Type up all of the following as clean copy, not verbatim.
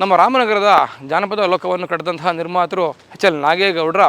ನಮ್ಮ ರಾಮನಗರದ ಜಾನಪದ ಲೋಕವನ್ನು ಕಟ್ಟಿದಂತಹ ನಿರ್ಮಾತೃ ಎಚ್ ಎಲ್ ನಾಗೇಗೌಡರ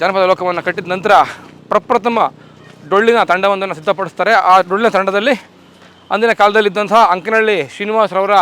ಜಾನಪದ ಲೋಕವನ್ನು ಕಟ್ಟಿದ ನಂತರ ಪ್ರಪ್ರಥಮ ಡೊಳ್ಳಿನ ತಂಡವೊಂದನ್ನು ಸಿದ್ಧಪಡಿಸ್ತಾರೆ. ಆ ಡೊಳ್ಳಿನ ತಂಡದಲ್ಲಿ ಅಂದಿನ ಕಾಲದಲ್ಲಿದ್ದಂತಹ ಅಂಕನಹಳ್ಳಿ ಶ್ರೀನಿವಾಸರವರ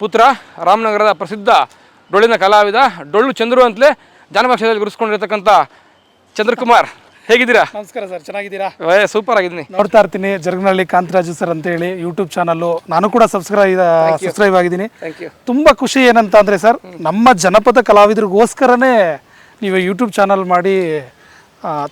ಪುತ್ರ, ರಾಮನಗರದ ಪ್ರಸಿದ್ಧ ಡೊಳ್ಳಿನ ಕಲಾವಿದ, ಡೊಳ್ಳು ಚಂದ್ರು ಅಂತಲೇ ಜಾನಪದ ಕ್ಷೇತ್ರದಲ್ಲಿ ಗುರುಸ್ಕೊಂಡಿರ್ತಕ್ಕಂಥ ಚಂದ್ರಕುಮಾರ್. ಹೇಗಿದ್ದೀರಾ? ನಮಸ್ಕಾರ ಸರ್, ಚೆನ್ನಾಗಿದ್ದೀರಾ? ಸೂಪರ್ ಆಗಿದ್ದೀನಿ. ನೋಡ್ತಾ ಇರ್ತೀನಿ ಜರಗನಹಳ್ಳಿ ಕಾಂತರಾಜು ಸರ್ ಅಂತೇಳಿ ಯೂಟ್ಯೂಬ್ ಚಾನಲ್ಲು. ನಾನು ಕೂಡ ಸಬ್ಸ್ಕ್ರೈಬ್ ಆಗಿದ್ದೀನಿ. ತುಂಬ ಖುಷಿ ಏನಂತ ಅಂದರೆ ಸರ್, ನಮ್ಮ ಜನಪದ ಕಲಾವಿದರಿಗೋಸ್ಕರನೇ ನೀವು ಯೂಟ್ಯೂಬ್ ಚಾನಲ್ ಮಾಡಿ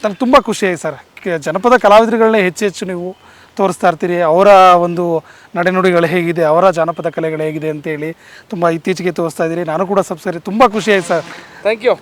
ನನಗೆ ತುಂಬ ಖುಷಿ ಆಯ್ತು ಸರ್. ಜನಪದ ಕಲಾವಿದರುಗಳನ್ನೇ ಹೆಚ್ಚು ನೀವು ತೋರಿಸ್ತಾ ಇರ್ತೀರಿ. ಅವರ ಒಂದು ನಡೆನುಡಿಗಳು ಹೇಗಿದೆ, ಅವರ ಜಾನಪದ ಕಲೆಗಳು ಹೇಗಿದೆ ಅಂತೇಳಿ ತುಂಬ ಇತ್ತೀಚೆಗೆ ತೋರಿಸ್ತಾ ಇದ್ದೀರಿ. ನಾನು ಕೂಡ ಸಬ್ಸ್ಕ್ರೈಬ್, ತುಂಬ ಖುಷಿ ಆಯ್ತು ಸರ್. Thank you.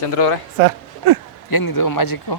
ಚಂದ್ರ ಅವರೇ ಸರ್, ಏನಿದು ಮ್ಯಾಜಿಕ್ಕು?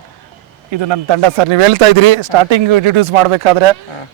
ಇದು ನನ್ನ ತಂಡ ಸರ್. ನೀವು ಹೇಳ್ತಾ ಇದ್ದೀರಿ ಸ್ಟಾರ್ಟಿಂಗ್ ಇಂಟ್ರೊಡ್ಯೂಸ್ ಮಾಡಬೇಕಾದ್ರೆ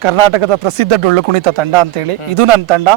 ಕರ್ನಾಟಕದ ಪ್ರಸಿದ್ಧ ಡೊಳ್ಳು ಕುಣಿತ ತಂಡ ಅಂತೇಳಿ. ಇದು ನನ್ನ ತಂಡ.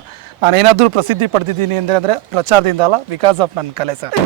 ನಾನೇನಾದರೂ ಪ್ರಸಿದ್ಧಿ ಪಡೆದಿದ್ದೀನಿ ಅಂದರೆ ಪ್ರಚಾರದಿಂದ ಅಲ್ಲ, ಬಿಕಾಸ್ ಆಫ್ ನನ್ನ ಕಲೆ ಸರ್.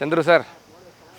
ಚಂದ್ರು ಸರ್,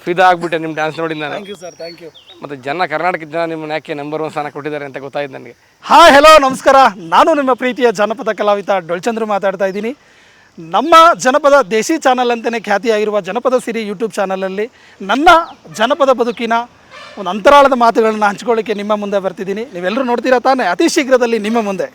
ಫಿದಾ ಆಗ್ಬಿಟ್ಟೆ ನಿಮ್ಮ ಡ್ಯಾನ್ಸ್ ನೋಡಿ ನಾನು. Thank you sir, thank you. ಮತ್ತು ಕರ್ನಾಟಕದ ಜನ ನಿಮ್ಮನ್ನ ಯಾಕೆ ನಂಬರ್ 1 ಸ್ಥಾನ ಕೊಟ್ಟಿದ್ದಾರೆ ಅಂತ ಗೊತ್ತಾಯ್ತು ನನಗೆ. ಹಾಯ್, ಹೆಲೋ, ನಮಸ್ಕಾರ. ನಾನು ನಿಮ್ಮ ಪ್ರೀತಿಯ ಜನಪದ ಕಲಾವಿದ ಡೊಳ್ಚಂದ್ರು ಮಾತಾಡ್ತಾ ಇದ್ದೀನಿ. ನಮ್ಮ ಜನಪದ ದೇಶಿ ಚಾನಲ್ ಅಂತಲೇ ಖ್ಯಾತಿಯಾಗಿರುವ ಜನಪದ ಸಿರಿ ಯೂಟ್ಯೂಬ್ ಚಾನಲಲ್ಲಿ ನನ್ನ ಜನಪದ ಬದುಕಿನ ಒಂದು ಅಂತರಾಳದ ಮಾತುಗಳನ್ನ ಹಂಚ್ಕೊಳ್ಳಿಕ್ಕೆ ನಿಮ್ಮ ಮುಂದೆ ಬರ್ತಿದ್ದೀನಿ. ನೀವೆಲ್ಲರೂ ನೋಡ್ತೀರಾ ತಾನೇ, ಅತಿ ಶೀಘ್ರದಲ್ಲಿ ನಿಮ್ಮ ಮುಂದೆ.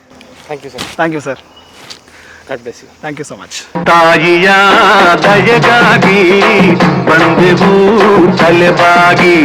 Thank you sir. Thank you sir. God bless you. Thank you so much. ತಾಯಿಯ ದಯಗಾಗಿ ಬಂದೆವು ತಲೆಬಾಗಿ.